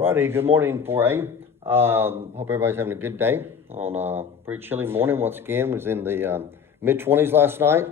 Alrighty, good morning 4A. Hope everybody's having a good day on a pretty chilly morning. Once again, was in the mid-20s last night.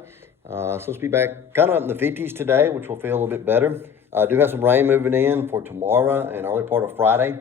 Supposed to be back kind of in the 50s today, which will feel a little bit better. Do have some rain moving in for tomorrow and early part of Friday.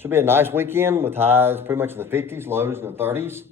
Should be a nice weekend with highs pretty much in the 50s, lows in the 30s.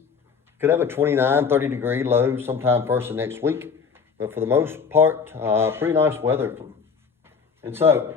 Could have a 29, 30 degree low sometime first of next week. But for the most part, pretty nice weather. And so,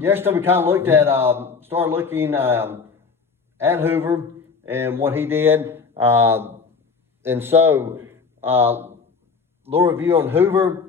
yesterday we kind of looked at, started looking at Hoover and what he did. And so, little review on Hoover.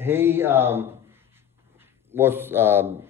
He was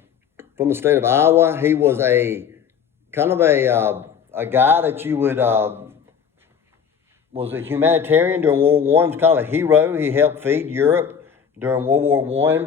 from the state of Iowa. He was a kind of a guy that you would, was a humanitarian during World War I. He was kind of a hero. He helped feed Europe during World War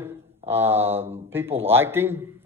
I. People liked him.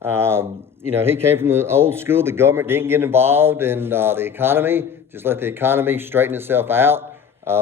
He came from the old school. The government didn't get involved in the economy. Just let the economy straighten itself out.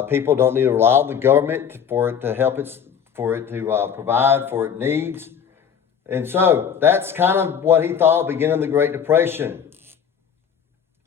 People don't need to rely on the government for it to help it, for it to provide for its needs. And so that's kind of what he thought at the beginning of the Great Depression.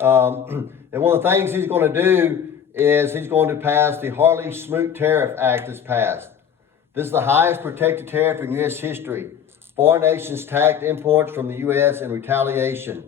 And one of the things he's going to do is he's going to pass the Harley-Smoot Tariff Act that's passed. This is the highest protected tariff in U.S. history. Foreign nations taxed imports from the U.S. in retaliation.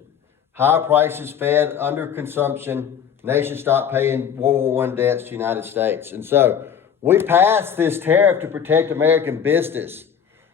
Higher prices fed under consumption. Nations stopped paying World War I debts to the United States. And so we passed this tariff to protect American business.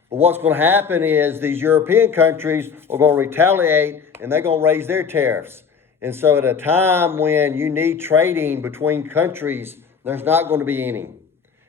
But what's going to happen is these European countries are going to retaliate and they're going to raise their tariffs. And so at a time when you need trading between countries, there's not going to be any.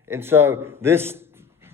And so this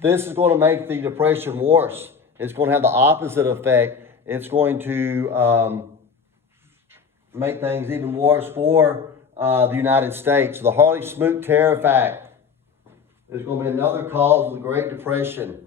is going to make the Depression worse. It's going to have the opposite effect. It's going to make things even worse for the United States. The Harley-Smoot Tariff Act is going to be another cause of the Great Depression.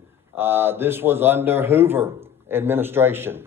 This was under Hoover administration.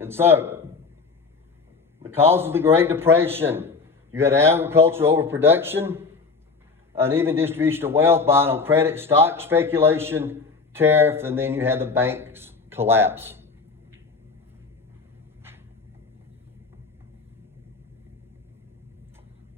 And so, the cause of the Great Depression, you had agricultural overproduction, uneven distribution of wealth, buying on credit, stock speculation, tariff, and then you had the banks collapse.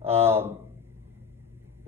These are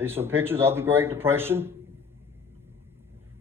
some pictures of the Great Depression.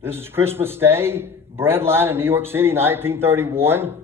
This is Christmas Day, bread line in New York City, 1931.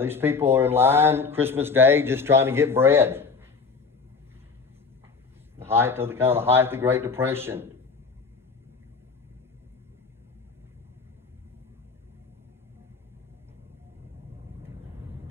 These people are in line Christmas Day just trying to get bread. The height of the Great Depression.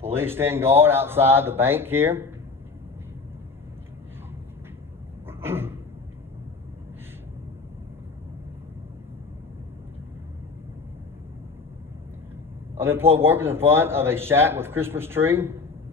Police stand guard outside the bank here. Unemployed workers in front of a shack with Christmas tree,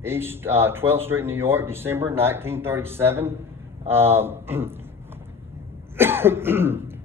East 12th Street, New York, December 1937.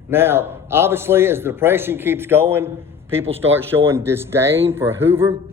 Now, obviously, as the Depression keeps going, people start showing disdain for Hoover.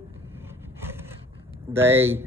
They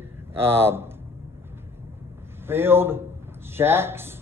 build shacks,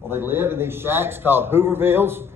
or they live in these shacks called Hoovervilles.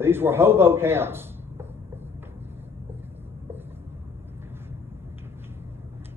These were hobo camps.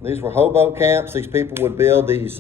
These were hobo camps. These people would build these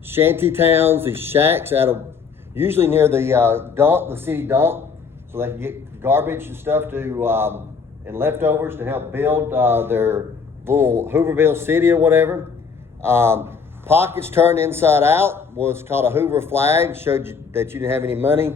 shanty towns, these shacks out of, usually near the dump, the city dump, so they could get garbage and stuff to, and leftovers to help build their little Hooverville city or whatever. Pockets turned inside out was called a Hoover flag, showed you that you didn't have any money.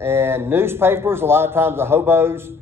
And newspapers, a lot of times the hobos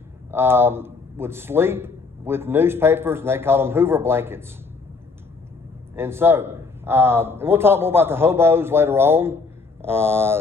would sleep with newspapers, and they called them Hoover blankets. And so, and we'll talk more about the hobos later on.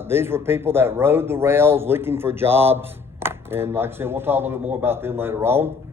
These were people that rode the rails looking for jobs. And like I said, we'll talk a little bit more about them later on.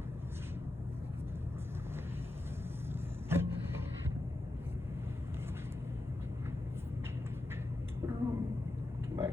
Back.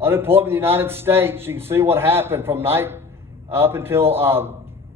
Unemployment in the United States, you can see what happened from up until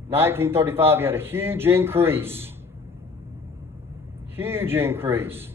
1935. You had a huge increase. Huge increase.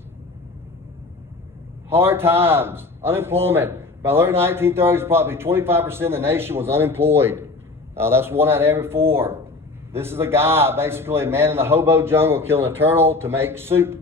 Hard times. Unemployment. By the early 1930s, probably 25% of the nation was unemployed. That's 1 out of every 4. This is a guy, basically a man in a hobo jungle, killing a turtle to make soup.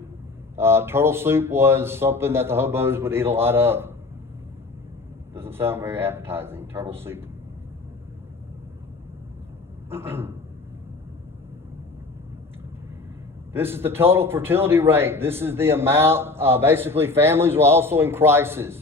Turtle soup was something that the hobos would eat a lot of. Doesn't sound very appetizing, turtle soup. This is the total fertility rate. This is the amount, basically families were also in crisis.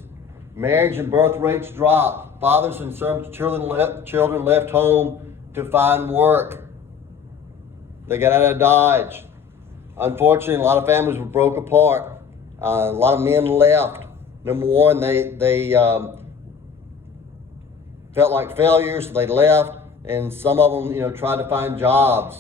Marriage and birth rates dropped. Fathers and some children left home to find work. They got out of Dodge. Unfortunately, a lot of families were broke apart. A lot of men left. Number one, they felt like failures, so they left, and some of them, tried to find jobs.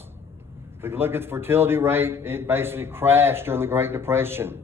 If you look at the fertility rate, it basically crashed during the Great Depression.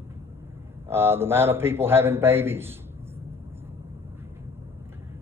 The amount of people having babies.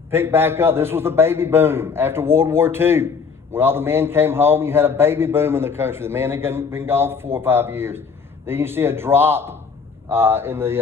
Pick back up. This was the baby boom after World War II. When all the men came home, you had a baby boom in the country. The men had been gone for 4 or 5 years. Then you see a drop in the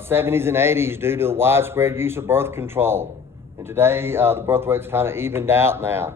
70s and 80s due to the widespread use of birth control. And today, the birth rate's kind of evened out now.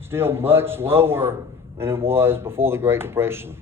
Still much lower than it was before the Great Depression.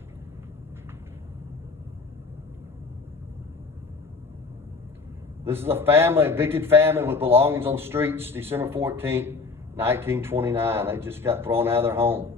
This is a evicted family with belongings on streets, December 14th, 1929. They just got thrown out of their home.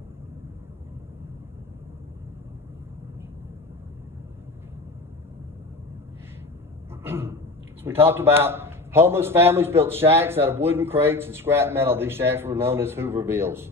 So we talked about homeless families built shacks out of wooden crates and scrap metal. These shacks were known as Hoovervilles.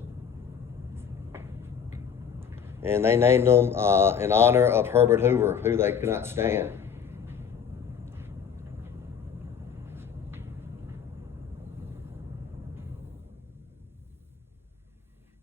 And they named them in honor of Herbert Hoover, who they could not stand.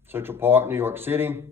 Central Park, New York City.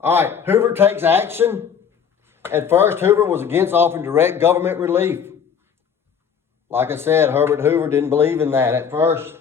All right, Hoover takes action. At first, Hoover was against offering direct government relief. Like I said, Herbert Hoover didn't believe in that at first.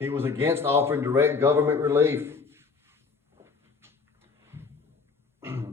He was against offering direct government relief.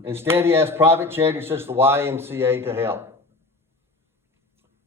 Instead, he asked private charities such as the YMCA to help.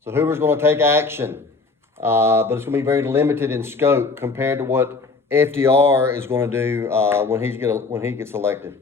So Hoover's going to take action, but it's going to be very limited in scope compared to what FDR is going to do when he gets elected.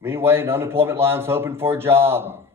Many waited in unemployment lines hoping for a job.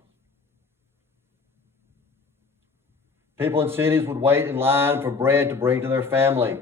People in cities would wait in line for bread to bring to their family.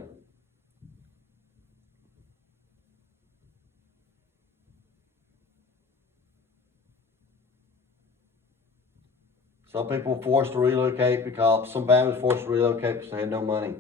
Some people were forced to relocate because some families were forced to relocate because they had no money.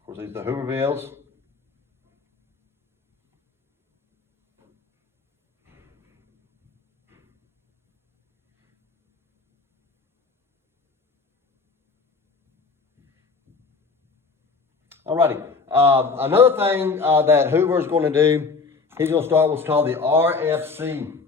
Of course, these are the Hoovervilles. Alrighty. Another thing that Hoover is going to do, he's going to start what's called the RFC.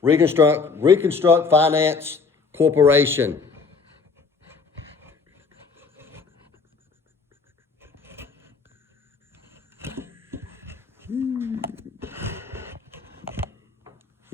Reconstruct Finance Corporation.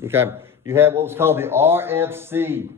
Okay, you have what's called the RFC,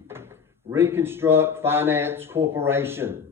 Reconstruct Finance Corporation.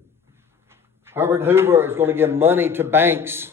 Herbert Hoover is going to give money to banks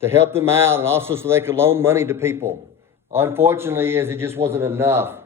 to help them out and also so they could loan money to people. Unfortunately, it just wasn't enough.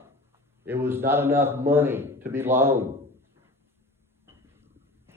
It was not enough money to be loaned.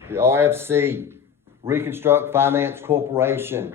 The RFC, Reconstruct Finance Corporation.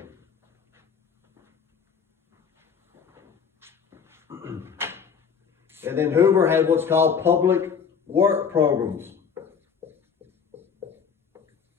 And then Hoover had what's called public work programs.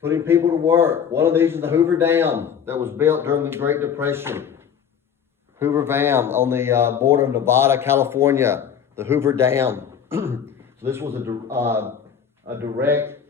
putting people to work. One of these is the Hoover Dam that was built during the Great Depression. Hoover Dam on the border of Nevada, California, the Hoover Dam. So this was a direct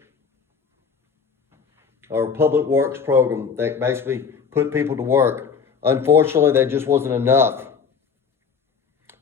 or public works program that basically put people to work. Unfortunately, there just wasn't enough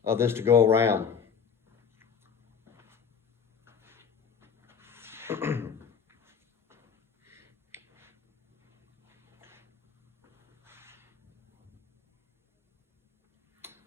of this to go around.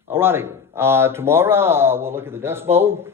Alrighty, tomorrow we'll look at the Dust Bowl.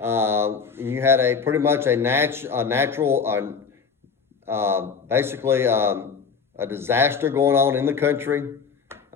You had pretty much a natural, basically a disaster going on in the country,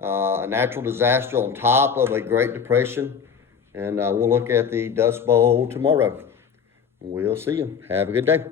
a natural disaster on top of a Great Depression, and we'll look at the Dust Bowl tomorrow. We'll see you. Have a good day.